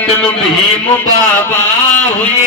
रत्न भीम बाबा हुए।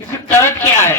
इसका कारण क्या है?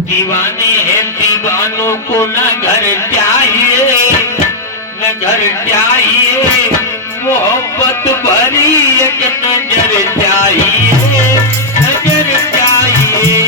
दीवाने हैं, दीवानों को न घर चाहिए, न घर चाहिए, मोहब्बत भरी एक नजर चाहिए, नजर चाहिए।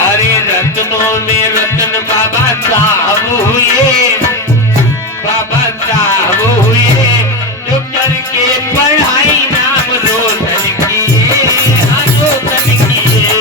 अरे रत्नों में रत्न बाबा साहब हुए, बाबा साहब हुए, जो करके पढ़ाई नाम रोशन किए, हाँ रोशन किए।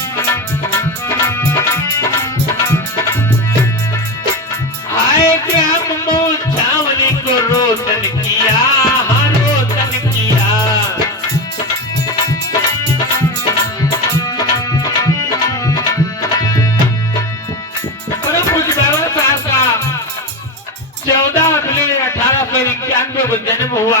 जन्म हुआ,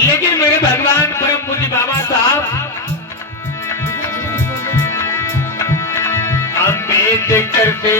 लेकिन मेरे भगवान परम पूज्य बाबा साहब अम्बेडकर से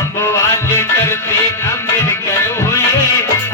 अम्बेडकर से अम्बेडकर हुए,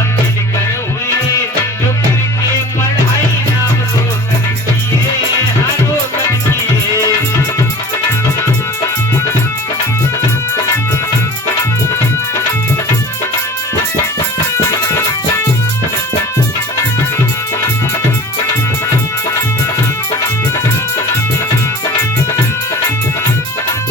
अम्बेडकर हुए, जो करके पढ़ाई नाम रोशन किए, हाँ रोशन किए।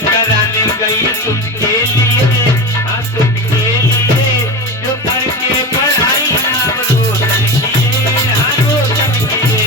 कराने गई तुझके लिए, हाँ तुझके लिए, जो करके पढ़ाई नाम रोशन किए, हाँ रोशन किए।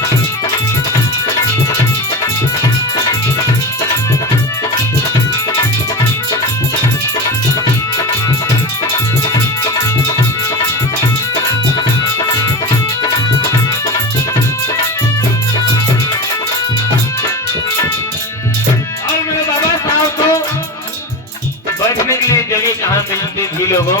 बैठने के लिए जगह कहाँ मिलती थी लोगों?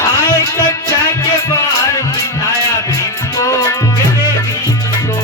आए कक्षा के बाहर बिठाया भीम को, मेरे भीम को।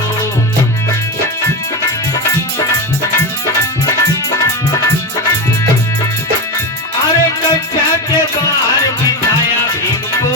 अरे कक्षा के बाहर बिठाया भीम को,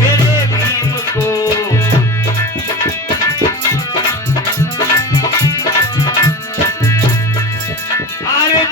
मेरे भीम को।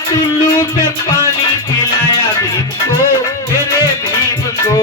टुल्लू में पानी पिलाया भीम को, मेरे भीम को।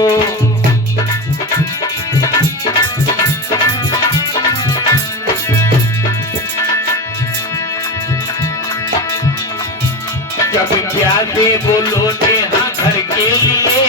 जब क्या दे बोलो हाँ घर के लिए,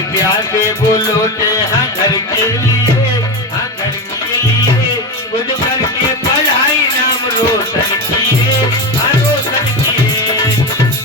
भूखे प्यासे वो लौटे हाँ घर के लिए, हाँ घर के लिए खुद करके पढ़ाई नाम रोशन किए, हाँ रोशन किए।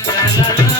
ला ला ला।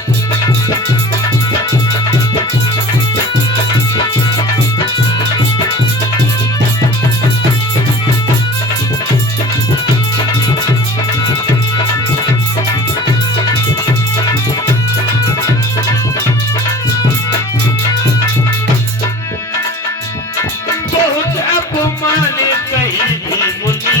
बहुत अपमान कही भीम ने,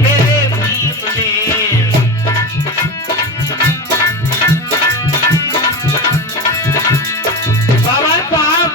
मेरे भीम ने। बाबा साहब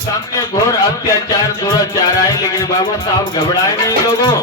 सामने घोर अत्याचार दुराचार आए, लेकिन बाबा साहब घबराए नहीं लोगों।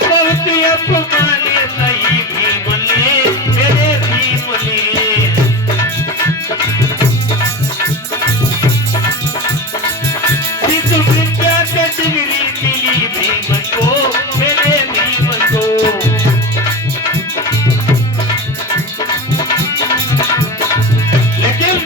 बहुत अपमान कही भीम ने, मेरे भीम ने। विद्या के डिग्री मिली भीम को, मेरे भीम को। लेकिन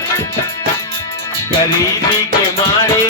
गरीबी के मारे,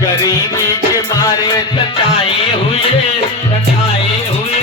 गरीबी के मारे सताए हुए, सताए हुए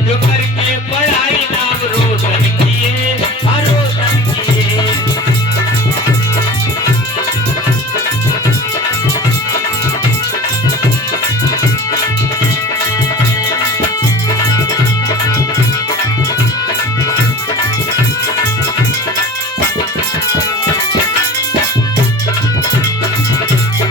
जो करके पढ़ाई नाम रोशन किए, रोशन किए।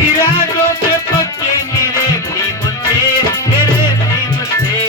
इरादों से पक्के मेरे भीम थे, मेरे भीम थे।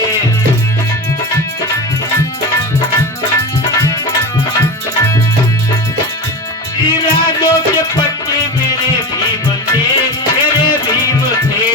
इरादों से पक्के मेरे भीम थे, मेरे भीम थे।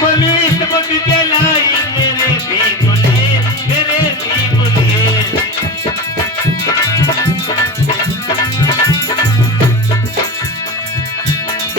मनीष मत जलाई मेरे भीम ने, मेरे भीम ने।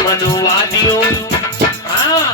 मनुवादियों, हाँ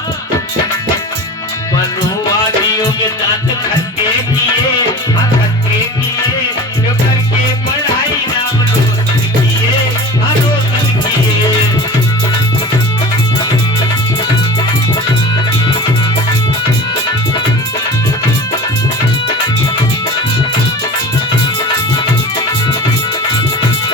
मनुवादियों के दांत खट्टे किए, हाँ खट्टे किए जो करके पढ़ाई नाम रोशन किए, हाँ रोशन किए।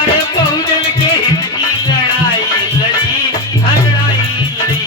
अरे बहुजन के हित की लड़ाई लड़ी, लड़ाई लड़ी।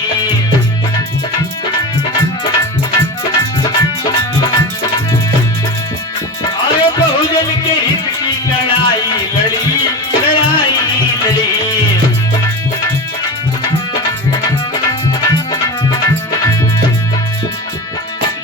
अरे बहुजन के हित की लड़ाई लड़ी, लड़ाई लड़ी।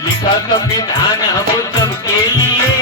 लिखा संविधान हम सबके लिए,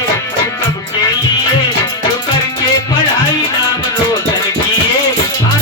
सबके लिए जो करके पढ़ाई नाम रोशन किए,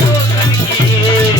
रोशन किए।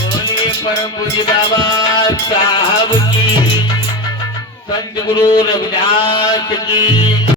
बोलिए परम पूज्य बाबा साहब की, संत गुरु रविदास की।